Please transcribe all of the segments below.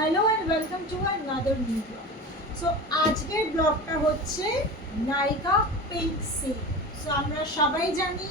Hello and welcome to another new blog. So আজকের ব্লগটা হচ্ছে নায়িকা পিঙ্ক সেল। সো আমরা সবাই জানি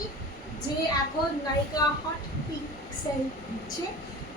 যে এখন নায়িকা হট পিঙ্ক সেল হচ্ছে।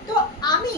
তো আমি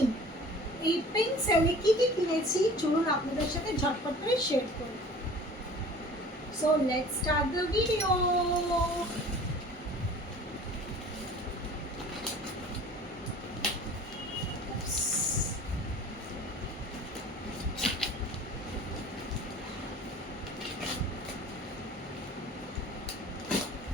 এই পিঙ্ক সেলে কি কি কিনেছি চলুন আপনাদের সাথে ঝটপট করে শেয়ার করি। So let's start the video.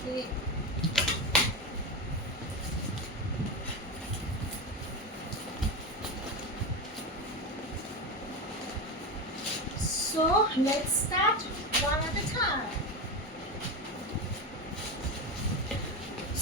Okay. So let's start one at a time.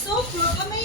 So প্রথমে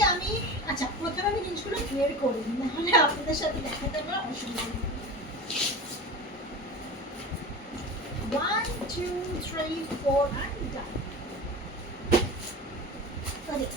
আমি জিনিসগুলো ক্লিয়ার করি, নাহলে আপনাদের সাথে দেখাতে আমার অসুবিধা হবে। 1 2 3 4 and done. Okay.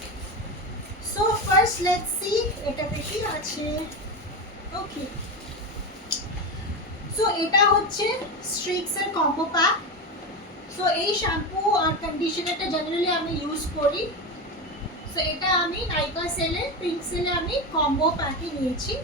So first let's see এটাতে কি আছে। Okay. So এটা হচ্ছে স্ট্রিক্স এর কম্বো প্যাক। সো এই শ্যাম্পু আর কন্ডিশনারটা জেনারেলি আমি ইউজ করি। সো এটা আমি নাইকা সেলে পিঙ্ক সেলে আমি কম্বো প্যাকে নিয়েছি।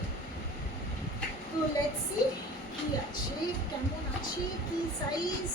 তো লেটস সি কি আছে, কেমন আছে, কি size.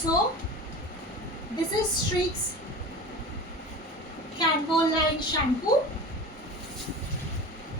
So this is Streax Canvoline shampoo.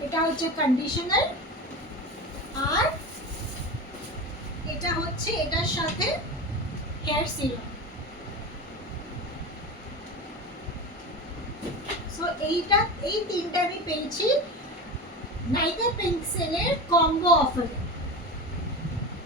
এটা হচ্ছে কন্ডিশনার আর এটা হচ্ছে এটার সাথে হেয়ার সিরাম। সো এই তিনটা আমি পেয়েছি নাইকা পিঙ্ক সেলের কম্বো অফারে,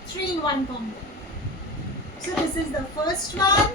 3 in 1 combo. So this is the first one.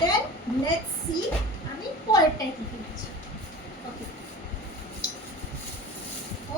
Then let's see আমি পরেরটা কি কিনেছি। ওকে।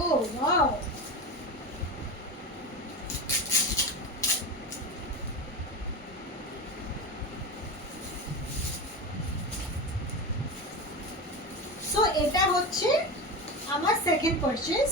Oh wow. সো এটা হচ্ছে আমার সেকেন্ড পারচেজ,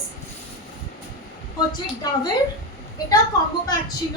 হচ্ছে ডাভের। এটা কম্বো প্যাক ছিল,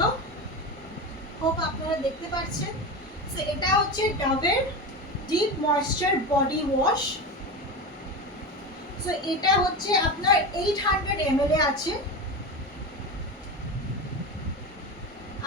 হোপ আপনারা দেখতে পাচ্ছেন। সো এটা হচ্ছে ডাভের deep moisture body wash. So এটা হচ্ছে আপনার 800 ml এ আছে,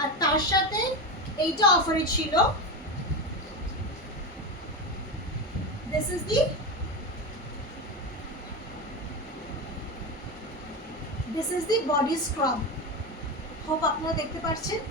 আর তার সাথে এইটা অফারে ছিল। This is the body scrub. Hope আপনারা দেখতে পাচ্ছেন।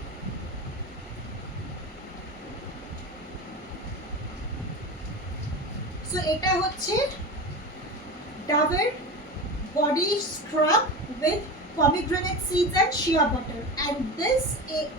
সো এটা হচ্ছে ডাভের body scrub with pomegranate seeds and shea butter, and this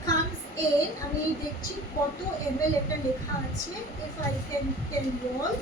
comes in, আমি দেখছি কত ml এটা লেখা আছে, if I can tell you all.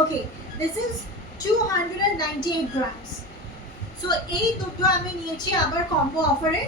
Okay, this is 298 grams. So এই দুটো আমি নিয়েছি আবার কম্বো অফারে,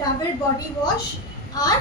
ডাভের বডি ওয়াশ আর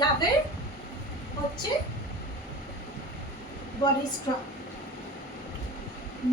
ডাভের হচ্ছে বডি স্ক্রাব।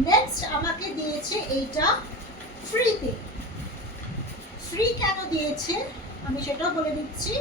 নেক্সট আমাকে দিয়েছে এইটা ফ্রিতে। ফ্রি কেন দিয়েছে আমি সেটাও বলে দিচ্ছি।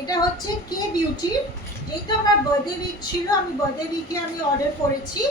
এটা হচ্ছে কে বিউটির, যেহেতু আমার বার্থডে উইক ছিল, আমি বার্থডে উইকে আমি অর্ডার করেছি,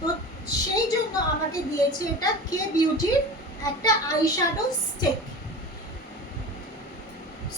তো সেই জন্য আমাকে দিয়েছে এটা কে বিউটির একটা eyeshadow stick.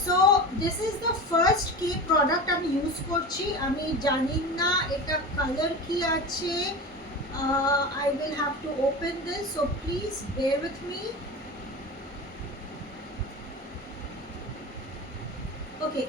So this is the first কে প্রোডাক্ট আমি ইউজ করছি। আমি জানি না এটা কালার কি আছে। I will have to open this, so please bear with me. Okay,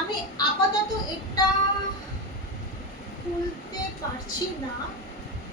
আমি আপাতত এটা খুলতে পারছি না,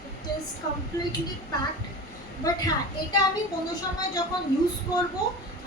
it is completely packed, but হ্যাঁ এটা আমি কোনো সময় যখন ইউজ করব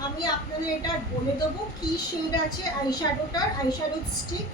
আমি আপনাদের এটা বলে দেবো কি শেড আছে আইশ্যাডোটার, eyeshadow stick.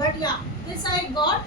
But yeah, this I got.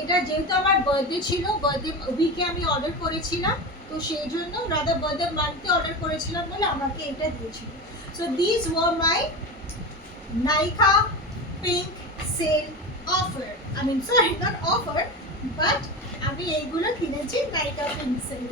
এটা যেহেতু আমার বার্থডে ছিল, বার্থডে উইকে আমি অর্ডার করেছিলাম, তো সেই জন্য রাদার বার্থডে মান্থে অর্ডার করেছিলাম বলে আমাকে এটা দিয়েছিল। So this was my Nykaa pink sale offer, I mean sorry not offer, but আমি এইগুলো কিনেছি Nykaa pink sale.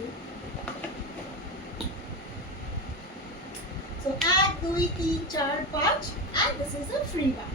So 1 2 3 4 5 and this is a free one.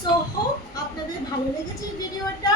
So hope আপনাদের ভালো লেগেছে এই ভিডিওটা।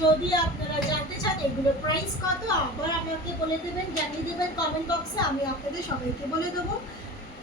যদি আপনারা জানতে চান এগুলোর প্রাইস কত, আবার আমাকে বলে দেবেন, জানিয়ে দেবেন কমেন্ট বক্সে, আমি আপনাদের সবাইকে বলে দেবো।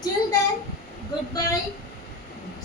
Till then, goodbye,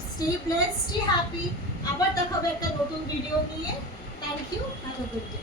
stay blessed, stay happy. আবার দেখা হবে একটা নতুন ভিডিও নিয়ে। Thank you, have a good day.